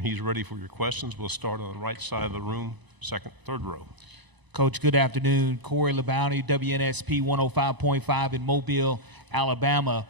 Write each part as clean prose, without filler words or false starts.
He's ready for your questions. We'll start on the right side of the room, third row. Coach, good afternoon. Corey LeBounty, WNSP 105.5 in Mobile, Alabama.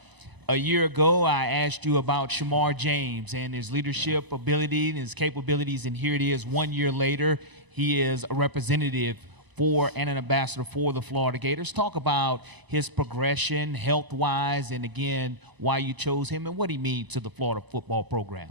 A year ago, I asked you about Shamar James and his leadership ability and his capabilities, and here it is 1 year later. He is a representative for and an ambassador for the Florida Gators. Talk about his progression health-wise, and again, why you chose him and what he means to the Florida football program.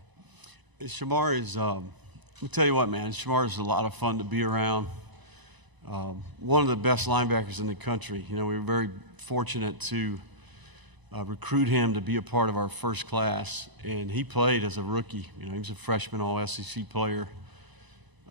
Shamar is, let me tell you what, man, Shamar is a lot of fun to be around. One of the best linebackers in the country. You know, we were very fortunate to recruit him to be a part of our first class, and he played as a rookie. You know, he was a freshman all-SEC player.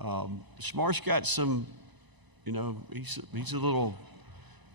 Shamar's got some, you know, he's a little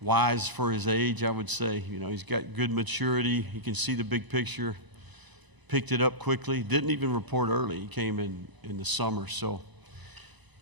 wise for his age, I would say. You know, he's got good maturity. He can see the big picture. Picked it up quickly. Didn't even report early. He came in the summer, so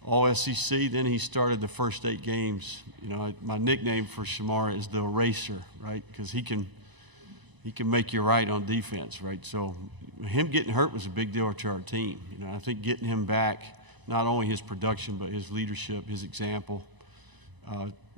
all SEC. Then he started the first 8 games. You know, my nickname for Shamar is the eraser, right? Because he can make you right on defense, right? So him getting hurt was a big deal to our team. You know, I think getting him back, not only his production but his leadership, his example,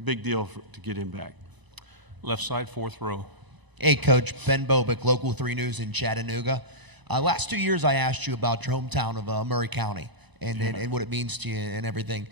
big deal to get him back. Left side, fourth row. Hey, Coach. Ben Bobick, Local 3 News in Chattanooga. Last 2 years, I asked you about your hometown of Murray County and what it means to you and everything.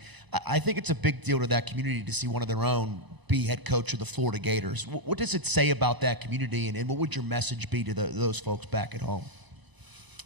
I think it's a big deal to that community to see one of their own be head coach of the Florida Gators. What does it say about that community, and what would your message be to those folks back at home?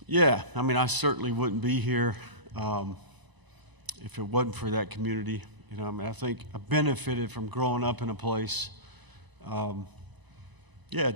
Yeah, I mean, I certainly wouldn't be here if it wasn't for that community. You know, I mean, I think I benefited from growing up in a place,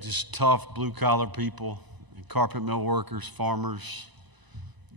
just tough blue-collar people, carpet mill workers, farmers,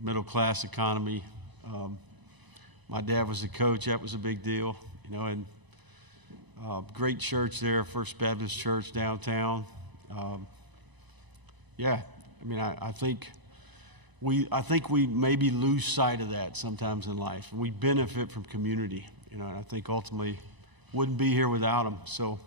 middle-class economy. My dad was a coach. That was a big deal, you know, and great church there, First Baptist Church downtown. I mean, I think we maybe lose sight of that sometimes in life. We benefit from community, you know, and I think ultimately wouldn't be here without them. So,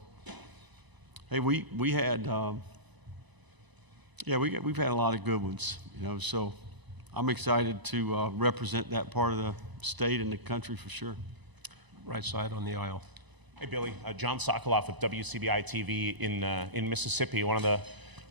hey, we had, we've had a lot of good ones, you know, so I'm excited to represent that part of the state and the country for sure. Right side on the aisle. Hey, Billy. John Sokoloff with WCBI TV in Mississippi. One of the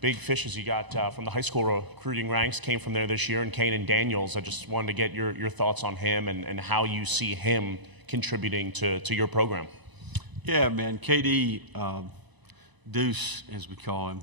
big fishes you got from the high school recruiting ranks came from there this year, and Kanan Daniels. I just wanted to get your thoughts on him and how you see him contributing to your program. Yeah, man. KD, Deuce, as we call him.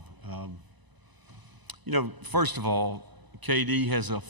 You know, first of all, KD has an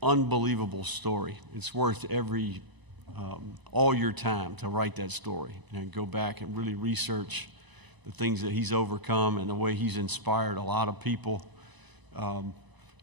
unbelievable story. It's worth all your time to write that story and go back and really research the things that he's overcome and the way he's inspired a lot of people.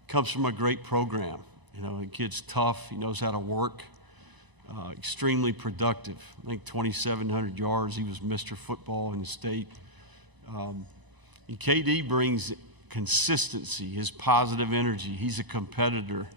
Comes from a great program. You know, the kid's tough. He knows how to work. Extremely productive. I think 2,700 yards. He was Mr. Football in the state. And KD brings consistency, his positive energy. He's a competitor.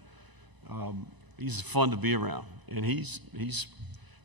He's fun to be around, and he's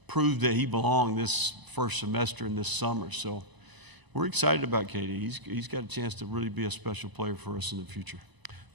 proved that he belonged this first semester and this summer. So we're excited about KD. He's got a chance to really be a special player for us in the future.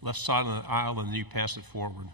Left side of the aisle, and then you pass it forward.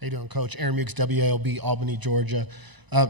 How you doing, Coach? Aaron Mukes, WALB, Albany, Georgia.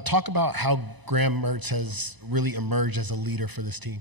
Talk about how Graham Mertz has really emerged as a leader for this team.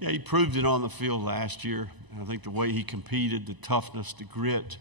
Yeah, he proved it on the field last year. And I think the way he competed, the toughness, the grit,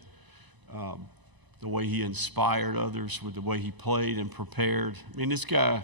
the way he inspired others with the way he played and prepared. I mean, this guy,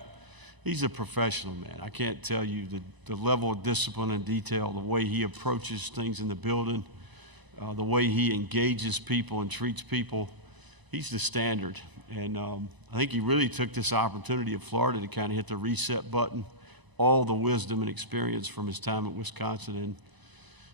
he's a professional, man. I can't tell you the level of discipline and detail, the way he approaches things in the building, the way he engages people and treats people. He's the standard. And I think he really took this opportunity of Florida to kind of hit the reset button, all the wisdom and experience from his time at Wisconsin. And,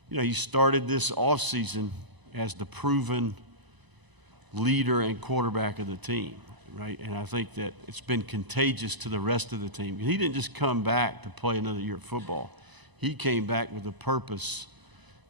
you know, he started this offseason as the proven leader and quarterback of the team, right? And I think that it's been contagious to the rest of the team. He didn't just come back to play another year of football. He came back with a purpose,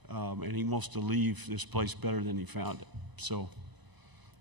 and he wants to leave this place better than he found it. So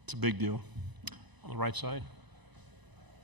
it's a big deal. On the right side,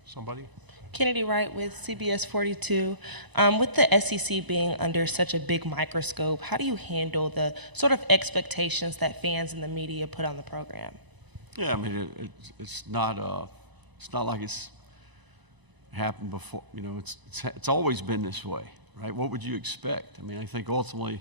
somebody? Kennedy Wright with CBS 42. With the SEC being under such a big microscope, how do you handle the sort of expectations that fans and the media put on the program? Yeah, I mean, it's not It's not like it's happened before. You know, it's always been this way, right? What would you expect? I mean, I think ultimately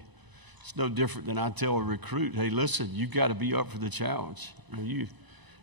it's no different than I tell a recruit, hey, listen, you got to be up for the challenge. You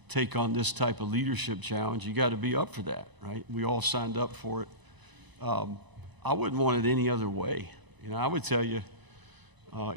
take on this type of leadership challenge, you got to be up for that, right? We all signed up for it. I wouldn't want it any other way. You know, I would tell you,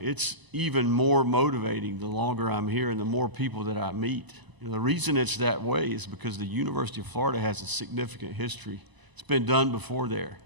it's even more motivating the longer I'm here and the more people that I meet. And the reason it's that way is because the University of Florida has a significant history. It's been done before there.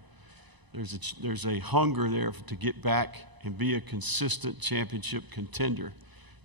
There's a hunger there to get back and be a consistent championship contender.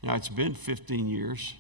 Now, it's been 15 years,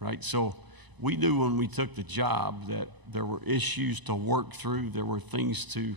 right? So we knew when we took the job that there were issues to work through, there were things to,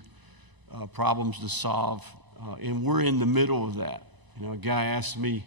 problems to solve, and we're in the middle of that. You know, a guy asked me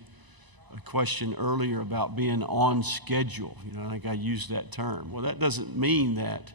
a question earlier about being on schedule. You know, I think I used that term. Well, that doesn't mean that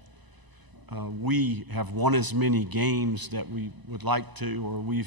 we have won as many games that we would like to, or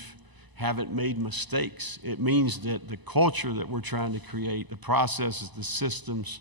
haven't made mistakes. It means that the culture that we're trying to create, the processes, the systems,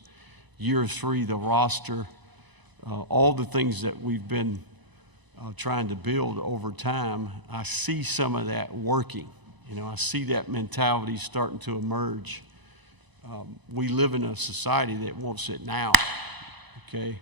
year 3, the roster, all the things that we've been trying to build over time, I see some of that working. You know, I see that mentality starting to emerge. We live in a society that wants it now, okay?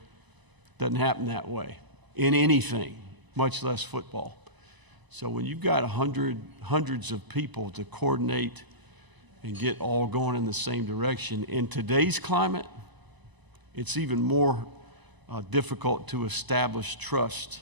Doesn't happen that way in anything, much less football. So when you've got hundreds of people to coordinate and get all going in the same direction, in today's climate, it's even more difficult to establish trust.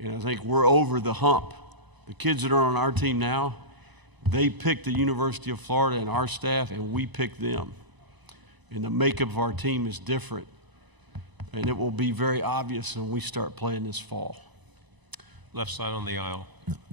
And I think we're over the hump. The kids that are on our team now, they picked the University of Florida and our staff, and we picked them. And the makeup of our team is different. And it will be very obvious when we start playing this fall. Left side on the aisle.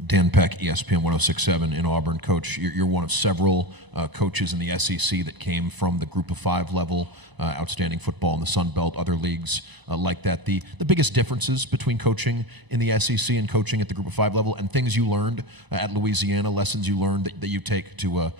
Dan Peck, ESPN 1067 in Auburn. Coach, you're one of several coaches in the SEC that came from the Group of 5 level, outstanding football in the Sun Belt, other leagues like that. The biggest differences between coaching in the SEC and coaching at the Group of 5 level, and things you learned at Louisiana, lessons you learned that you take to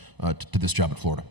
this job at Florida.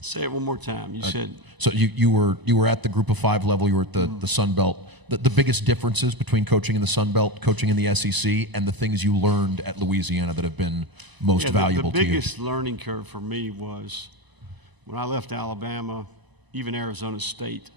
Say it one more time. You said. So you were at the Group of 5 level. You were at the Sun Belt. The biggest differences between coaching in the Sun Belt, coaching in the SEC, and the things you learned at Louisiana that have been most valuable to you? The biggest learning curve for me was when I left Alabama, even Arizona State.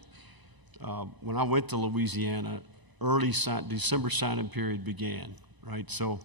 When I went to Louisiana, December signing period began, right? So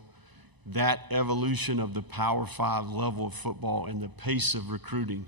that evolution of the Power 5 level of football and the pace of recruiting,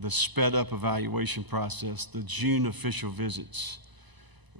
the sped-up evaluation process, the June official visits,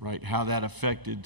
right, how that affected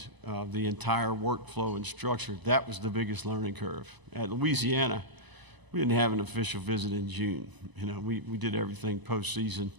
the entire workflow and structure, that was the biggest learning curve. At Louisiana, we didn't have an official visit in June. You know, we did everything postseason.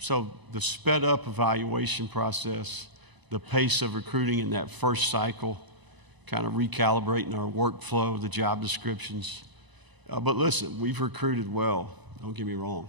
So the sped-up evaluation process, the pace of recruiting in that first cycle, kind of recalibrating our workflow, the job descriptions. But listen, we've recruited well, don't get me wrong.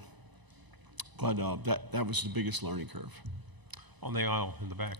But that was the biggest learning curve. On the aisle in the back.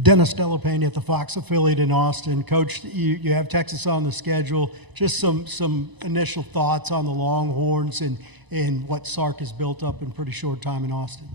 Dennis Delapena at the Fox affiliate in Austin. Coach, you have Texas on the schedule. Just some initial thoughts on the Longhorns and what Sark has built up in pretty short time in Austin.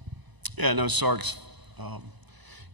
Yeah, no, Sark's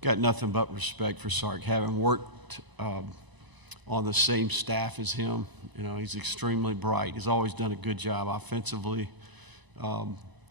got nothing but respect for Sark. Having worked on the same staff as him, you know, he's extremely bright. He's always done a good job offensively.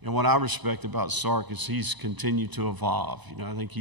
And what I respect about Sark is he's continued to evolve. You know, I think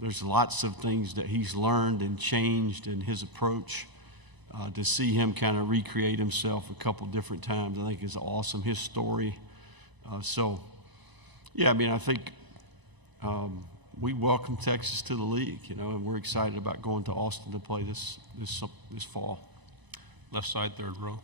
there's lots of things that he's learned and changed in his approach. To see him kind of recreate himself a couple different times, I think is awesome. His story. So, yeah, I mean, I think we welcome Texas to the league, you know, and we're excited about going to Austin to play this fall. Left side, third row.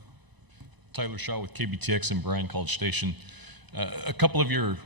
Tyler Shaw with KBTX and Bryan College Station. A couple of your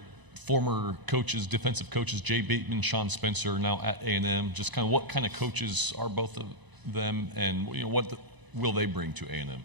former coaches, defensive coaches, Jay Bateman, Sean Spencer, are now at A&M. Just kind of what kind of coaches are both of them, and you know, what will they bring to A&M?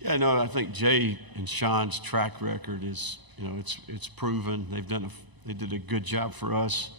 Yeah, no, I think Jay and Sean's track record is, you know, it's proven. They did a good job for us,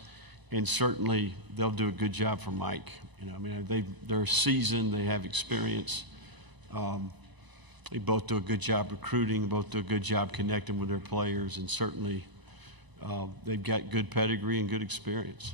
and certainly they'll do a good job for Mike. You know, I mean, they're seasoned, they have experience. They both do a good job recruiting, both do a good job connecting with their players, and certainly they've got good pedigree and good experience.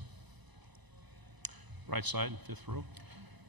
right side, fifth row.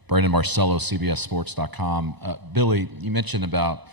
Brandon Marcello, CBSSports.com. Billy, you mentioned about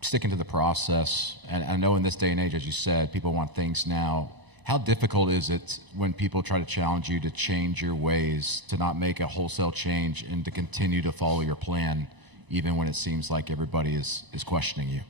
sticking to the process, and I know in this day and age, as you said, people want things now. How difficult is it when people try to challenge you to change your ways, to not make a wholesale change, and to continue to follow your plan, even when it seems like everybody is questioning you?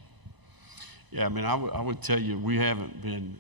Yeah, I mean, I would tell you we haven't been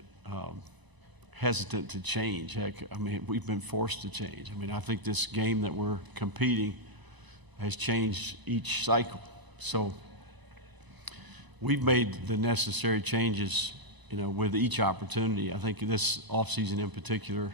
hesitant to change. Heck, I mean, we've been forced to change. I mean, I think this game that we're competing has changed each cycle. So we've made the necessary changes, you know, with each opportunity. I think this offseason in particular,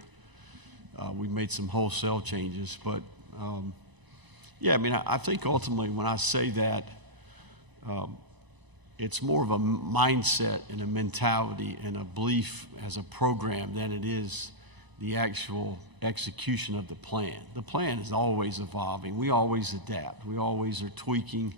we've made some wholesale changes. But, yeah, I mean, I think ultimately when I say that, it's more of a mindset and a mentality and a belief as a program than it is the actual execution of the plan. The plan is always evolving. We always adapt. We always are tweaking,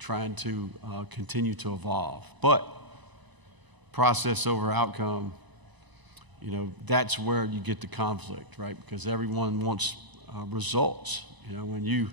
trying to continue to evolve. But process over outcome, you know, that's where you get the conflict, right? Because everyone wants results. You know, when you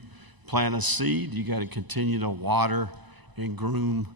plant a seed, you got to continue to water and groom.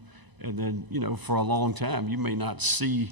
And then, you know, for a long time, you may not see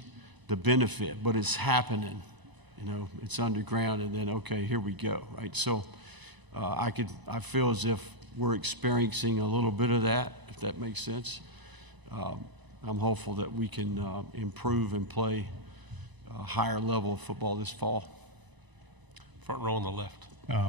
the benefit, but it's happening. You know, it's underground, and then, okay, here we go, right? So I feel as if we're experiencing a little bit of that, if that makes sense. I'm hopeful that we can improve and play a higher level of football this fall. Front row on the left.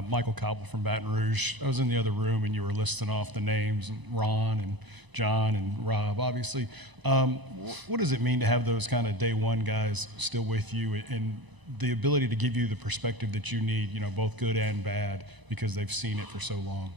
Michael Cobble from Baton Rouge. I was in the other room and you were listing off the names, Ron and John and Rob, obviously. What does it mean to have those kind of day one guys still with you and the ability to give you the perspective that you need, you know, both good and bad, because they've seen it for so long?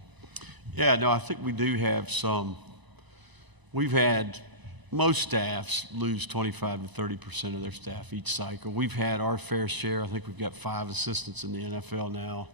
Yeah, no, I think we do have some. We've had most staffs lose 25 to 30% of their staff each cycle. We've had our fair share. I think we've got 5 assistants in the NFL now.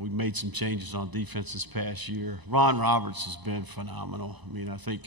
We've made some changes on defense this past year. Ron Roberts has been phenomenal. I mean, I think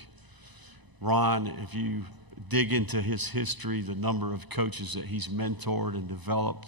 Ron, if you dig into his history, the number of coaches that he's mentored and developed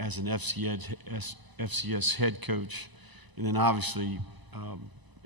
as an FCS head coach, and then obviously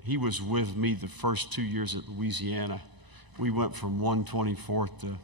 he was with me the first 2 years at Louisiana. We went from 124th to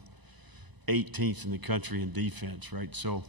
18th in the country in defense, right? So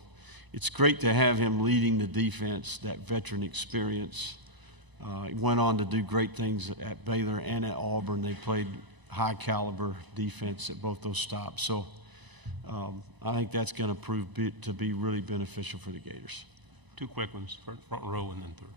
it's great to have him leading the defense, that veteran experience. He went on to do great things at Baylor and at Auburn. They played high caliber defense at both those stops. So I think that's going to prove to be really beneficial for the Gators. 2 quick ones, front row and then third.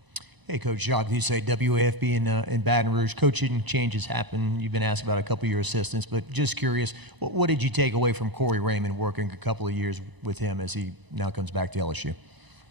Hey, Coach Jacques, you say WAFB in Baton Rouge. Coaching changes happen. You've been asked about a couple of your assistants, but just curious, what did you take away from Corey Raymond working a couple of years with him as he now comes back to LSU?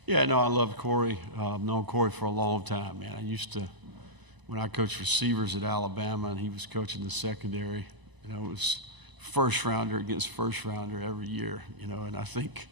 Yeah, no, I love Corey. I've known Corey for a long time, man. I used to, when I coached receivers at Alabama and he was coaching the secondary, you know, it was first rounder against first rounder every year, you know, and I think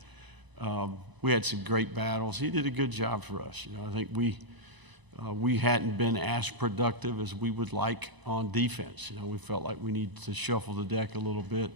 we had some great battles. He did a good job for us. You know, I think we hadn't been as productive as we would like on defense. You know, we felt like we needed to shuffle the deck a little bit.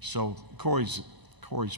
So Corey's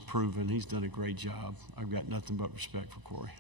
proven he's done a great job. I've got nothing but respect for Corey.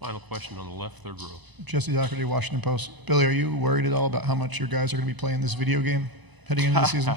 Final question on the left, third row. Jesse Doherty, Washington Post. Billy, are you worried at all about how much your guys are going to be playing this video game heading into the season?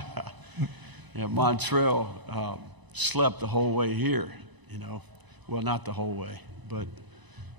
Yeah, Montrell slept the whole way here, you know. Well, not the whole way, but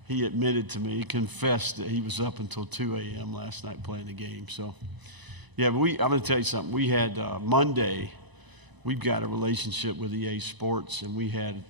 he admitted to me, he confessed that he was up until 2 a.m. last night playing the game. So, yeah, I'm going to tell you something. We had Monday, we've got a relationship with EA Sports, and we had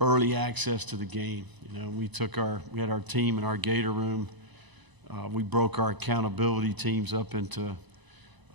early access to the game. You know, we had our team in our Gator room. We broke our accountability teams up into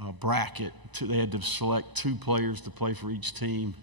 a bracket. They had to select 2 players to play for each team,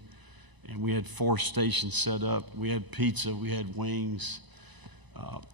and we had 4 stations set up. We had pizza, we had wings.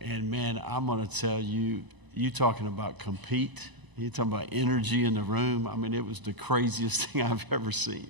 And, man, I'm going to tell you, you talking about compete, you talking about energy in the room. I mean, it was the craziest thing I've ever seen.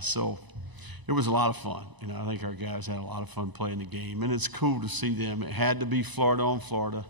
So it was a lot of fun. You know, I think our guys had a lot of fun playing the game. And it's cool to see them. It had to be Florida on Florida.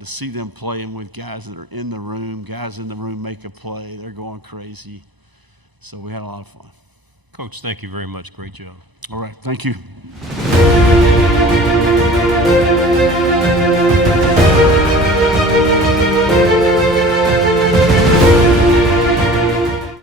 To see them playing with guys that are in the room, guys in the room make a play. They're going crazy. So we had a lot of fun. Coach, thank you very much. Great job. All right. Thank you.